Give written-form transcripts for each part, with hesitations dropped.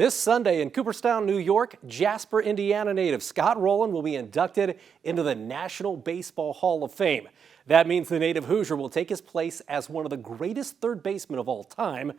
This Sunday in Cooperstown, New York, Jasper, Indiana native Scott Rolen will be inducted into the National Baseball Hall of Fame. That means the native Hoosier will take his place as one of the greatest third basemen of all time.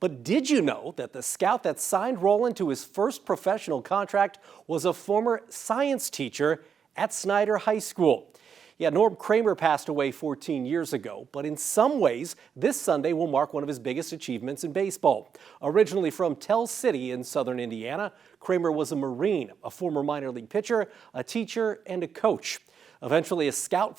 But did you know that the scout that signed Rolen to his first professional contract was a former science teacher at Snider High School? Yeah, Norm Kramer passed away 14 years ago, but in some ways, this Sunday will mark one of his biggest achievements in baseball. Originally from Tell City in southern Indiana, Kramer was a Marine, a former minor league pitcher, a teacher, and a coach. Eventually a scout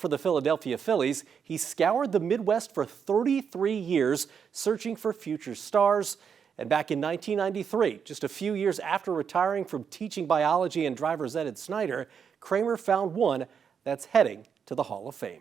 for the Philadelphia Phillies, he scoured the Midwest for 33 years, searching for future stars. And back in 1993, just a few years after retiring from teaching biology and driver's ed at Snider, Kramer found one that's heading to the Hall of Fame.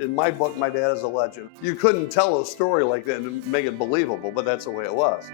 In my book, my dad is a legend. You couldn't tell a story like that and make it believable, but that's the way it was.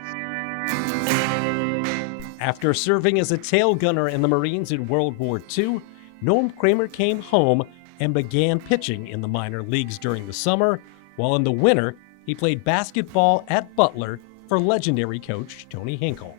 After serving as a tail gunner in the Marines in World War II, Norm Kramer came home and began pitching in the minor leagues during the summer, while in the winter, he played basketball at Butler for legendary coach Tony Hinkle.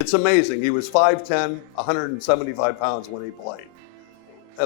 It's amazing. He was 5'10", 175 pounds when he played.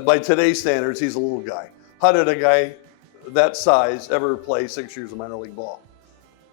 By today's standards, he's a little guy. How did a guy that size ever play 6 years of minor league ball?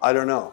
I don't know.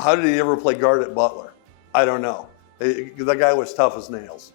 How did he ever play guard at Butler? I don't know. The guy was tough as nails.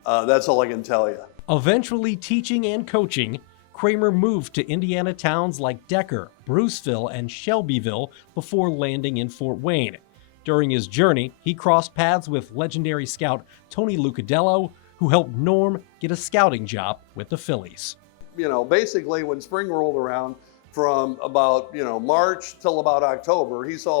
That's all I can tell you. Eventually teaching and coaching, Kramer moved to Indiana towns like Decker, Bruceville, and Shelbyville before landing in Fort Wayne. During his journey, he crossed paths with legendary scout Tony Lucadello, who helped Norm get a scouting job with the Phillies. You know, basically when spring rolled around from about, March till about October, he saw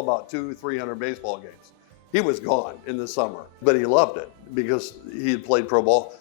about 200-300 baseball games. He was gone in the summer, but he loved it because he had played pro ball.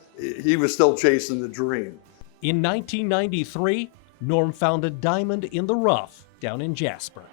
He was still chasing the dream. In 1993, Norm found a diamond in the rough down in Jasper.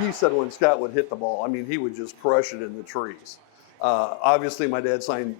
He said when Scott would hit the ball, he would just crush it in the trees. Obviously, my dad signed,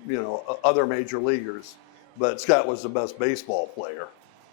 other major leaguers, but Scott was the best baseball player,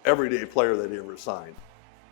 everyday player that he ever signed.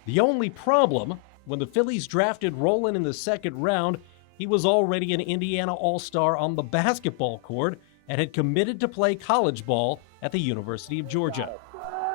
The only problem, when the Phillies drafted Rolen in the second round, he was already an Indiana All-Star on the basketball court and had committed to play college ball at the University of Georgia.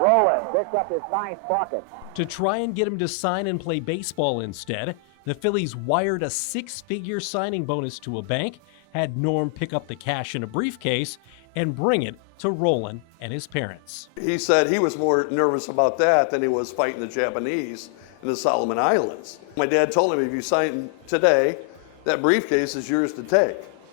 Rolen picks up his ninth bucket. To try and get him to sign and play baseball instead, the Phillies wired a six-figure signing bonus to a bank, had Norm pick up the cash in a briefcase, and bring it to Rolen and his parents. He said he was more nervous about that than he was fighting the Japanese in the Solomon Islands. My dad told him, if you sign today, that briefcase is yours to take.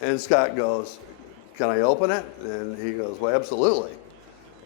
And Scott goes, can I open it? And he goes, well, absolutely.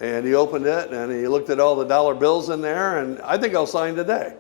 And he opened it and he looked at all the dollar bills in there, and I think I'll sign today.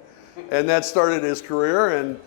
And that started his career, and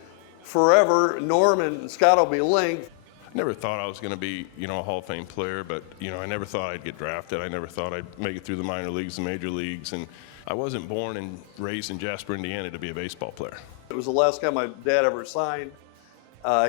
forever, Norm and Scott will be linked. I never thought I was going to be, a Hall of Fame player, but, I never thought I'd get drafted. I never thought I'd make it through the minor leagues and major leagues. And I wasn't born and raised in Jasper, Indiana to be a baseball player. It was the last guy my dad ever signed.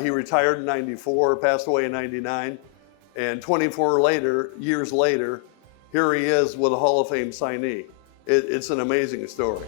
He retired in '94, passed away in '99, and 24 years later, here he is with a Hall of Fame signee. It's an amazing story.